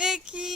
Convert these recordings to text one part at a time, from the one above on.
দেখি।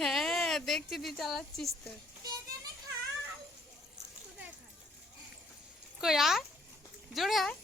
হ্যাঁ দেখছি তুই চালাচ্ছিস তো। কই আয়, জোরে আয়।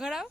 ঘোরাও।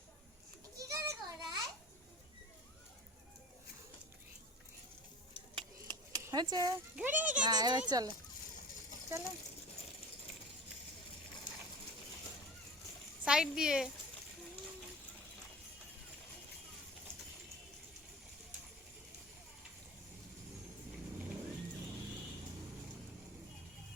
হয়েছে, এবার চলো চলো সাইড দিয়ে।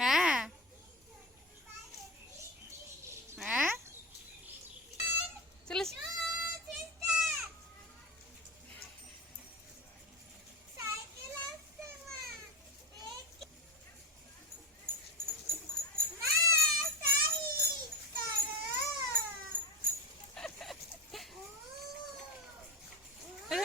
হ্যাঁ হ্যাঁ চলে এসো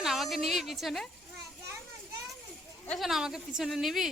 না, আমাকে নিবি পিছনে? এসো না, আমাকে পিছনে নিবি?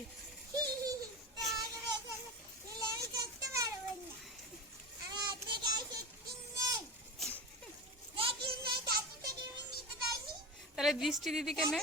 তাহলে বৃষ্টি দিদি কেনে?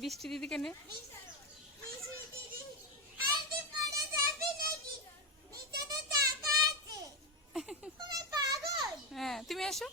বৃষ্টি দিদি কেনে? হ্যাঁ তুমি এসো।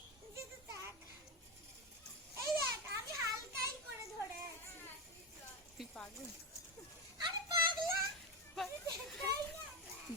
তুই পাগল,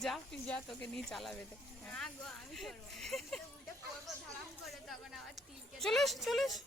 যা তুই যা, তোকে নিয়ে চালাবে। চলে এসো চলে এসো,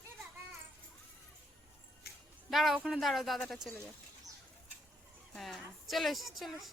দাঁড়াও ওখানে দাঁড়াও, দাদাটা চলে যাও। হ্যাঁ চলে এসো চলে এসো,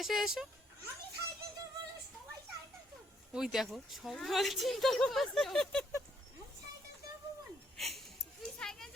এসো এসো। ওই দেখো সবাই চিন্তা করছে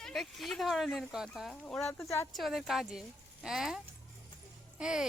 এটা কি ধরনের কথা, ওরা তো যাচ্ছে ওদের কাজে। হ্যাঁ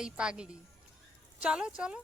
এই পাগলি, চলো চলো।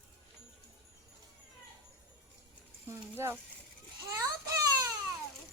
যাও,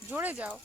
জোরে যাও।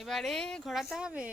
এবারে ঘোরাতে হবে।